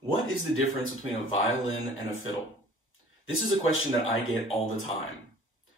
What is the difference between a violin and a fiddle? This is a question that I get all the time.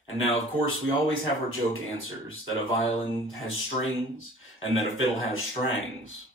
And now, of course, we always have our joke answers, that a violin has strings and that a fiddle has strings,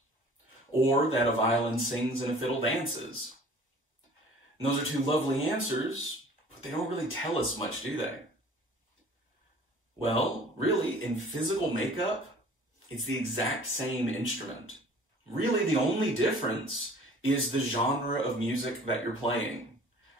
or that a violin sings and a fiddle dances. And those are two lovely answers, but they don't really tell us much, do they? Well, really, in physical makeup, it's the exact same instrument. Really, the only difference is the genre of music that you're playing.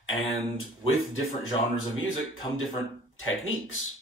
And with different genres of music come different techniques.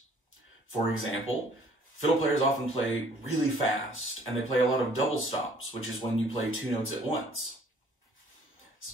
For example, fiddle players often play really fast, and they play a lot of double stops, which is when you play two notes at once.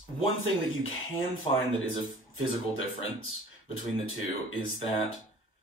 One thing that you can find that is a physical difference between the two is that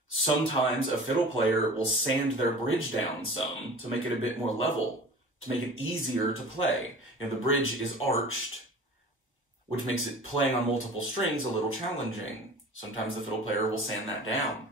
sometimes a fiddle player will sand their bridge down some to make it a bit more level, to make it easier to play. You know, the bridge is arched, which makes it playing on multiple strings a little challenging. Sometimes the fiddle player will sand that down.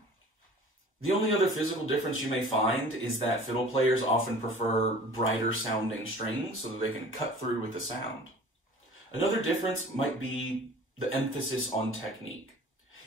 The only other physical difference you may find is that fiddle players often prefer brighter sounding strings so that they can cut through with the sound. Another difference might be the emphasis on technique.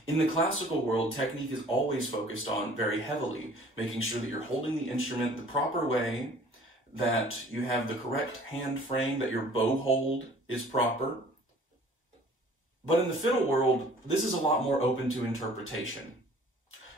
In the classical world, technique is always focused on very heavily, making sure that you're holding the instrument the proper way, that you have the correct hand frame, that your bow hold is proper. But in the fiddle world, this is a lot more open to interpretation.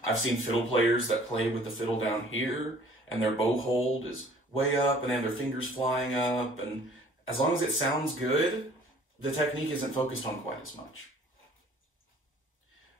I've seen fiddle players that play with the fiddle down here, and their bow hold is way up, and they have their fingers flying up, and as long as it sounds good, the technique isn't focused on quite as much.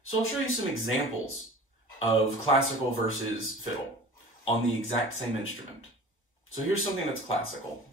So I'll show you some examples of classical versus fiddle on the exact same instrument. So here's something that's classical.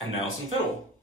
And now some fiddle.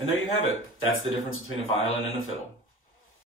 And there you have it. That's the difference between a violin and a fiddle.